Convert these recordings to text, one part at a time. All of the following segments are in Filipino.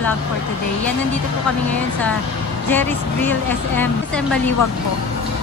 vlog for today. Yan, nandito po kami ngayon sa Jerry's Grill SM Baliwag po.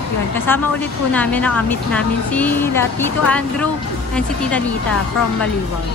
Yun, kasama ulit po namin ang amit namin si Tito Andrew and si Tita Lita from Baliwag.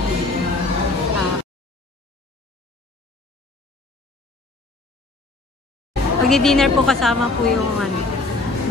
Pag-dinner po kasama po yung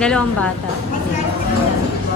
dalawang bata.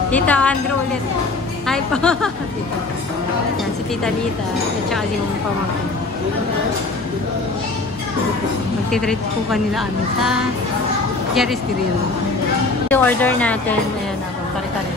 Tita Andrew ulit. Hi po. Yan, si Tita Lita at saka yung pamangkin. Magtitreat po kanila sa Jerry's Grill. Yung order natin, ayan ako, kare-kare.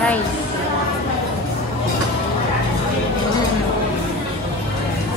Rice.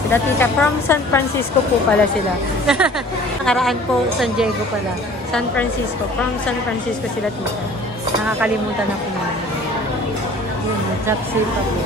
Sila tita, from San Francisco po pala sila. Nakaraan po, San Diego pala. San Francisco, from San Francisco sila tita. Nakakalimutan na po namin. Yun, Zapsi pa po.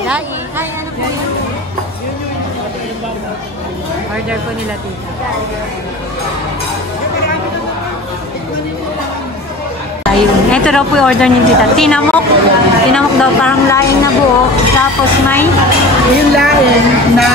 Dai, hi, ano po yun? Order po nila tita. Ayun. Ito daw po yung order ni tita. Tinamok. Tinamok daw parang laing na buo. Tapos may yung laing na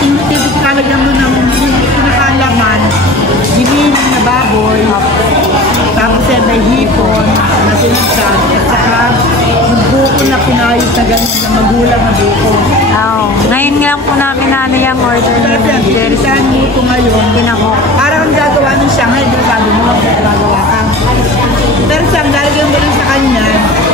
tinitipalagyan mo ng pinakalaman, giniling na baboy, tapos may hipon na sinasag, at saka yung buko na pinayos na ganun na magulang na buko. oh, ngayon lang po namin na yung order ni Jerry's. Saan mo ito ngayon? Tinamok. Parang ang gagawa ng Shanghai, di ba mo? Gagawa ka. Pero siyang lalagyan mo rin sa kanya,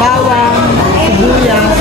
bawang, sibuyas,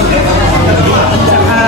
at saka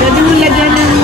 pwede mo lagyan ng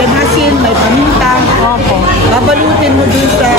damasin, may paminta. Opo. Babalutin mo dun sa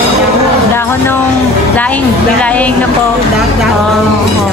Dahon ng laing. Laing na po. Opo.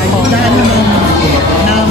Ng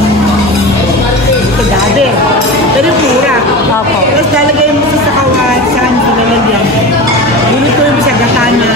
tagade. Pero pura. Opo. Tapos lalagay mo sa kawan, saan mo lalagyan. Lutuin mo sa gatana,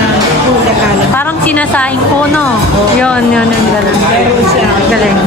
pura kalan. Parang sinasaing po, no? Yun, ang galing. Pero siya. Galing.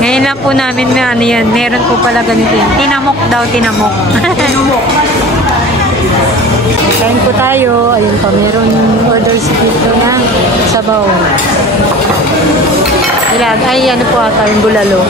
Ngayon lang po namin na ano yan. Meron po pala ganito yan. Tinamok daw, tinamok. Tinamok. Kain po tayo. Ayun pa, meron orders dito na sabaw. Ilag, ay ano po ata, yung bulalo.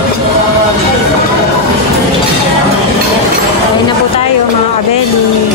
Kain na po tayo, mga kabeli.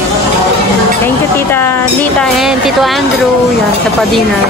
Thank you, Tita Lita and Tito Andrew. Yan, sa pa-dinner.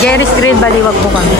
Jerry's Grill, Baliwag po kami.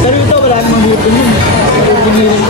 Pero ito, wala namang hipon yun. Pero pinilang.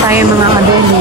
Tayo mga kabeli.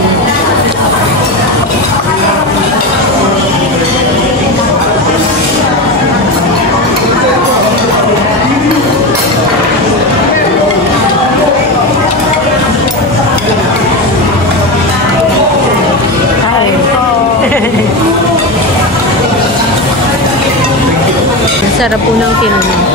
Ang sarap po ng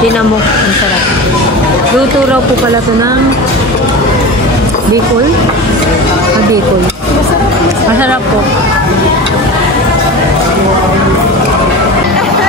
tinamok. Ang sarap. Luto raw po pala ito ng Bicol. Bicol. Masarap po.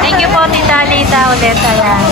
Thank you po, Tita tita ulit. Ayan.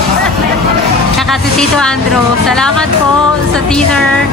Tsaka si Tito Andrew. Salamat po sa dinner.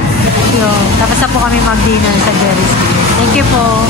Yun. Tapos na po kami mag-dinner sa Jerry's. Thank you po.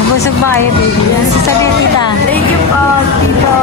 Nabusog ba kayo, baby? Ano sasabihin, tita? Thank you po, Tito.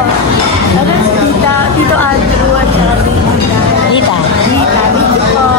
Ano, Tito Andrew at saka Tita. Tita. Thank you po.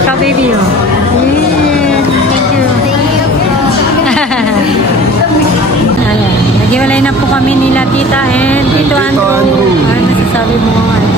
Ikaw, baby, oh. Thank you. Thank you po. Ayan. Naghiwalay na po kami nila, tita and Tito Andrew. Ano nasasabi mo?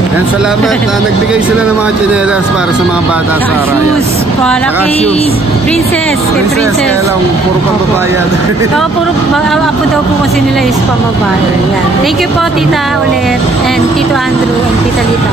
Yan, salamat na nagbigay sila ng mga tsinelas para sa mga bata sa Saka Araya. shoes. Para Saka kay shoes. Princess. Kay Princess. Kaya lang, puro pambabayad. Oo, puro apo daw po kasi nila is pamabayan. Yan. Thank you po, tita, ulit. And Tito Andrew and Tita Lita.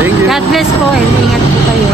Thank you. God bless po and ingat po kayo.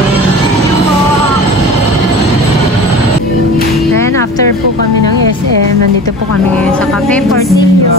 Then, after po kami ng SM, nandito po kami ngayon sa Cafe Portillo.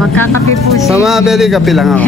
Magkakape po siya. Sa mga beli, kape lang ako.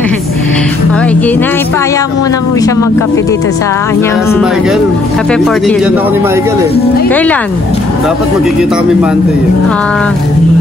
Okay, naipaya muna mo siya magkape dito sa anyang Si Michael. Cafe Binigyan Portillo. ako ni Michael eh. Kailan? Dapat magkikita kami Monday eh.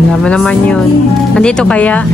Wala mo naman yun. Nandito kaya?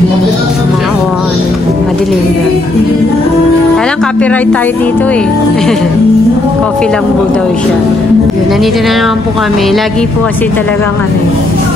Madilim na. Alam, copyright tayo dito eh. Coffee lang po daw siya. Yun, nandito na naman po kami. Lagi po kasi talagang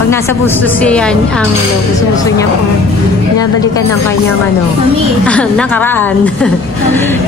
pag nasa Bustos siya ang gusto niya po binabalikan ng kanyang nakaraan.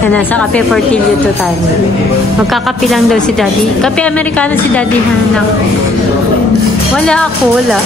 Nasa Cafe Portillo to tayo. Magkakape lang daw si Daddy. Kape Amerikano si Daddy Hanak. Wala ako, wala.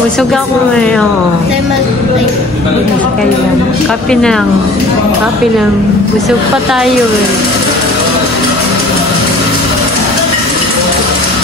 Busog ako ngayon. Kape lang. Kape lang. Busog pa tayo eh.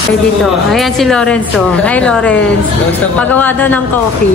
Ay dito. Ayan si Lorenzo. Hi Lawrence. Pagawa daw ng coffee.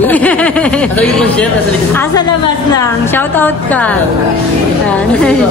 Sa labas lang. Shout out ka. Ayan.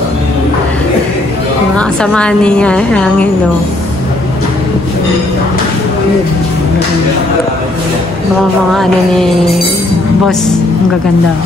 Yung mga kasamahan ni Angelo. Mga ni boss. Ang gaganda.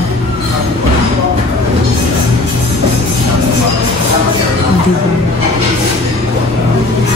Dito.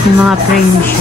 Yung mga frame siya.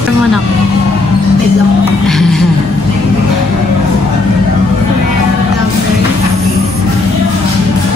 Ito mo na.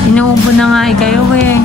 Inuubo na nga kayo eh.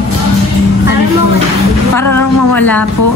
Para raw mawala po.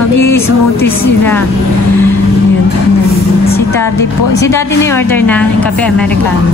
Mag-i-smoothies sila. Yun. Si Daddy po. Si Daddy na order na yung Cafe Americano.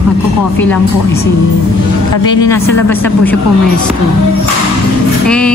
Magpo-coffee lang po si Kadeli nasa labas na po siya pumesto.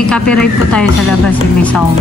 Copyright po tayo sa labas may sound.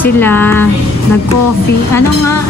Sila nag-coffee. Ano nga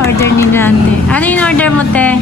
order ni Nante? Ano yung order mo, te?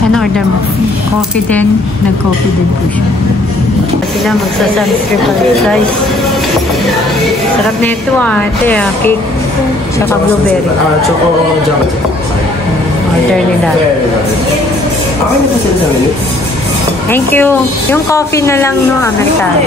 Ano order mo? Coffee din. Nag-coffee din po siya. Sila magsasunstrip size. Sarap na ito ate cake. Saka blueberry. Choco jam. Order nila. Thank you. Yung coffee na lang no, Americano.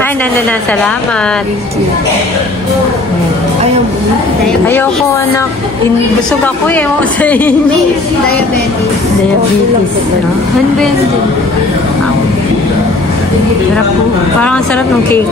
Nandun na. Salamat. Ayoko anak. Busog ako eh. Diabetes. Ano ba yun? Sarap po. Parang ang sarap ng cake.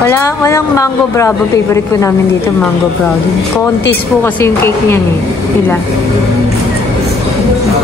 Walang mango bravo. Favorite ko namin dito, mango bravo. Contest po kasi yung cake niyan eh. Pila.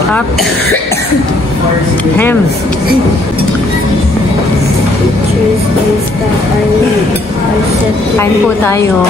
Up. Hem. Kain po tayo.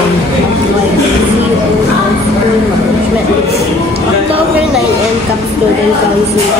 October 9 and Capstone Council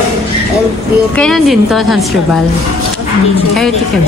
and Pure Kailan din to, Sanstribal? Kayo tikim.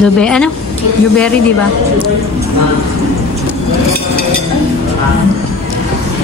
Ano? Blueberry, di ba?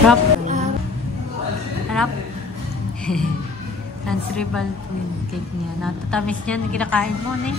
Harap. Harap. Sanstribal po yung cake niya. Natatamis niya, kinakain mo, ne?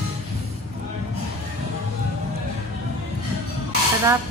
Sarap.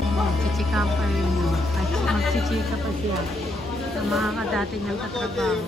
Magchichika pa rin yun. Magchichika pa siya. Sa mga kadati niyang katrabaho.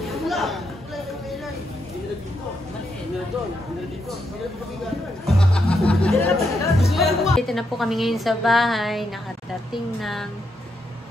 Dito na po kami ngayon sa bahay. Nakadating ng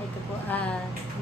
Ito po,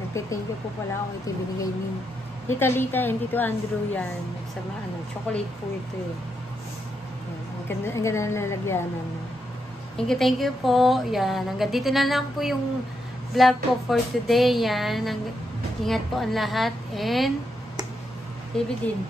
nagtithank you po pala ako. Ito binigay ni Tita Lita and Tito Andrew yan. Sa chocolate po ito eh. Yan, ang ganda na lalagyanan. Thank you po. Yan, hanggang dito na lang po yung vlog ko for today. Yan, ingat po ang lahat. And, David din.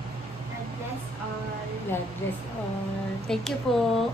God bless all. God bless all. Thank you po.